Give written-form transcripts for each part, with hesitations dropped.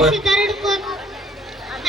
I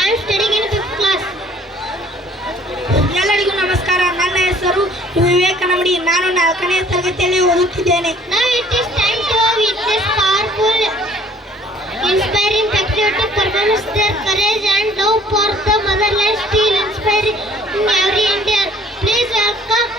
am studying in 5th class. ಎಲ್ಲರಿಗೂ ನಮಸ್ಕಾರ. ನನ್ನ ಹೆಸರು ವಿವೇಕ ನಮಡಿ. ನಾನು 4ನೇ ತರಗತಿಯಲ್ಲಿ ಓದುತ್ತಿದ್ದೇನೆ. Now it is time to witness powerful, inspiring patriotic performance. Their courage and love for the motherland still inspiring every Indian. Please welcome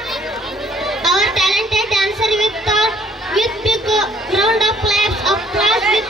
our talented dancer with big round of applause with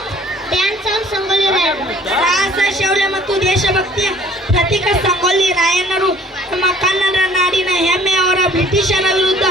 dance on Sangolli Rayanna. ಸಾಹಸ, ಶೌರ್ಯ ಮತ್ತು ದೇಶಭಕ್ತಿಯ ಪ್ರತೀಕ ಸಂಗೊಳ್ಳಿ ರಾಯಣ್ಣರು ನಮ್ಮ ಕನ್ನಡ ನಾಡಿನ ಹೆಮ್ಮೆಯವರ ಬ್ರಿಟಿಷರ ವಿರುದ್ಧ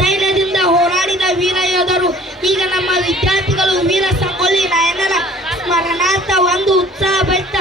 ಧೈರ್ಯದಿಂದ ಹೋರಾಡಿದ ವೀರ ಯೋಧರು. ಈಗ ನಮ್ಮ ವಿದ್ಯಾರ್ಥಿಗಳು ವೀರ ಸಂಗೊಳ್ಳಿ ರಾಯಣ್ಣರ ಸ್ಮರಣಾರ್ಥ ಒಂದು ಉತ್ಸಾಹಭರಿತ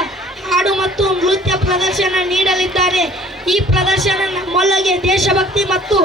ಹಾಡು ಮತ್ತು ನೃತ್ಯ ಪ್ರದರ್ಶನ ನೀಡಲಿದ್ದಾರೆ. ಈ ಪ್ರದರ್ಶನ ನಮ್ಮೊಳಗೆ ದೇಶಭಕ್ತಿ ಮತ್ತು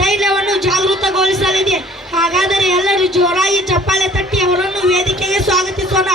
ಧೈರ್ಯವನ್ನು ಜಾಗೃತಗೊಳಿಸಲಿದೆ. ಹಾಗಾದರೆ ಎಲ್ಲರೂ ಜೋರಾಗಿ ಚಪ್ಪಾಳೆ ತಟ್ಟಿ ಅವರನ್ನು ವೇದಿಕೆಗೆ ಸ್ವಾಗತಿಸೋಣ.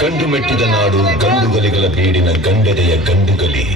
ಗಂಡು ಮೆಟ್ಟಿದ ನಾಡು, ಗಂಡುಗಲಿಗಳ ಬೀಡಿನ ಗಂಡೆದೆಯ ಗಂಡುಗಲಿ,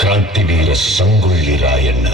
ಕ್ರಾಂತಿವೀರ ಸಂಗೊಳ್ಳಿ ರಾಯಣ್ಣ.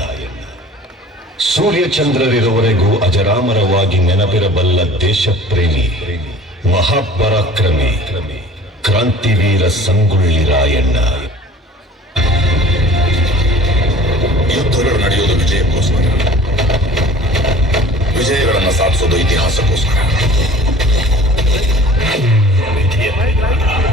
ಸೂರ್ಯಚಂದ್ರರಿರುವವರೆಗೂ ಅಜರಾಮರವಾಗಿ ನೆನಪಿರಬಲ್ಲ ದೇಶಪ್ರೇಮಿ, ಮಹಾಪರಾಕ್ರಮಿ, ಕ್ರಾಂತಿವೀರ ಸಂಗೊಳ್ಳಿ ರಾಯಣ್ಣ. ಯುದ್ಧಗಳು ನಡೆಯುವುದು ವಿಜಯಕ್ಕೋಸ್ಕರ, ವಿಜಯಗಳನ್ನು ಸಾಧಿಸೋದು ಇತಿಹಾಸಕ್ಕೋಸ್ಕರ.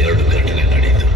ಎರಡು ಘಟನೆ ನಡೆಯಿತು.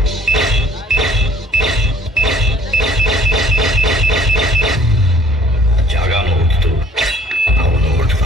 ಜಾಗನೂ ಹುಟ್ಟಿತು, ಅವನು ಹುಟ್ಟಿದ.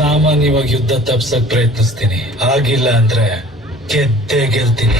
ಸಾಮಾನ್ಯವಾಗಿ ಯುದ್ಧ ತಪ್ಸಕ್ ಪ್ರಯತ್ನಿಸ್ತೀನಿ, ಆಗಿಲ್ಲ ಅಂದ್ರೆ ಗೆದ್ದೇ ಗೆಲ್ತೀನಿ.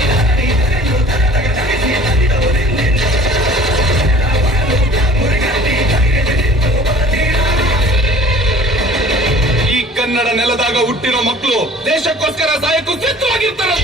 ಈ ಕನ್ನಡ ನೆಲದಾಗ ಹುಟ್ಟಿರೋ ಮಕ್ಕಳು ದೇಶಕ್ಕೋಸ್ಕರ ಸಾಯಕ್ಕೂ ಸಿದ್ಧವಾಗಿರ್ತಾರೆ.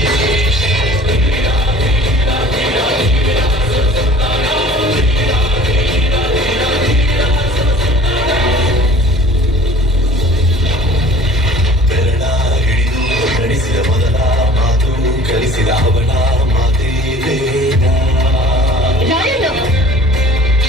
ನಡೆಸಿದ ಮೊದಲ ಮಾತು, ಕಲಿಸಿದ ಅವಳ ಮಾತೇ ವೇದ.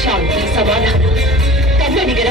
ಶಾಂತಿ, ಸಮಾಧಾನ, ಕನ್ನಡಿಗರ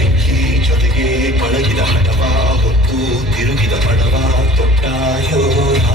ಬೆಂಕಿ ಜೊತೆಗೆ ಪಳಗಿದ ಹಠವ, ಹೊತ್ತು ತಿರುಗಿದ ಪಡವ ತೊಟ್ಟ ಯೋಧ.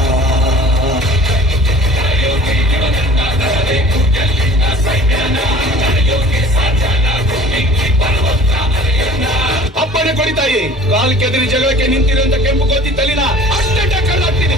ಅಪ್ಪನೆ ಕೊಡಿತಾಯಿ, ಕಾಲು ಕೆದರಿ ಜಗಳಕ್ಕೆ ನಿಂತಿರುವಂತ ಕೆಂಪು ಕೋತಿ ತಲಿನ ಅಷ್ಟೇ ಟಕ್ಕರ್ದಾಗ್ತೀನಿ.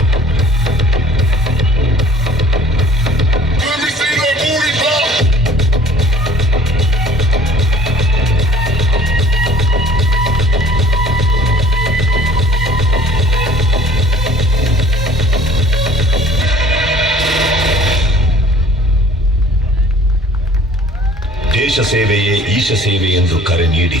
ದೇಶ ಸೇವೆಯೇ ಈಶ ಸೇವೆ ಎಂದು ಕರೆ ನೀಡಿ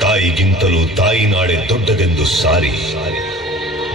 ತಾಯಿಗಿಂತಲೂ ತಾಯಿ ನಾಡೆ ದೊಡ್ಡದೆಂದು ಸಾರಿ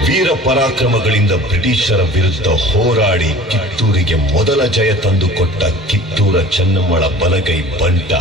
ವೀರ ಪರಾಕ್ರಮಗಳಿಂದ ಬ್ರಿಟಿಷರ ವಿರುದ್ಧ ಹೋರಾಡಿ ಕಿತ್ತೂರಿಗೆ ಮೊದಲ ಜಯ ತಂದುಕೊಟ್ಟ ಕಿತ್ತೂರ ಚೆನ್ನಮ್ಮಳ ಬಲಗೈ ಬಂಟ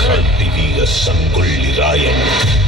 ಕ್ರಾಂತಿವೀರ ಸಂಗೊಳ್ಳಿ ರಾಯಣ್ಣ.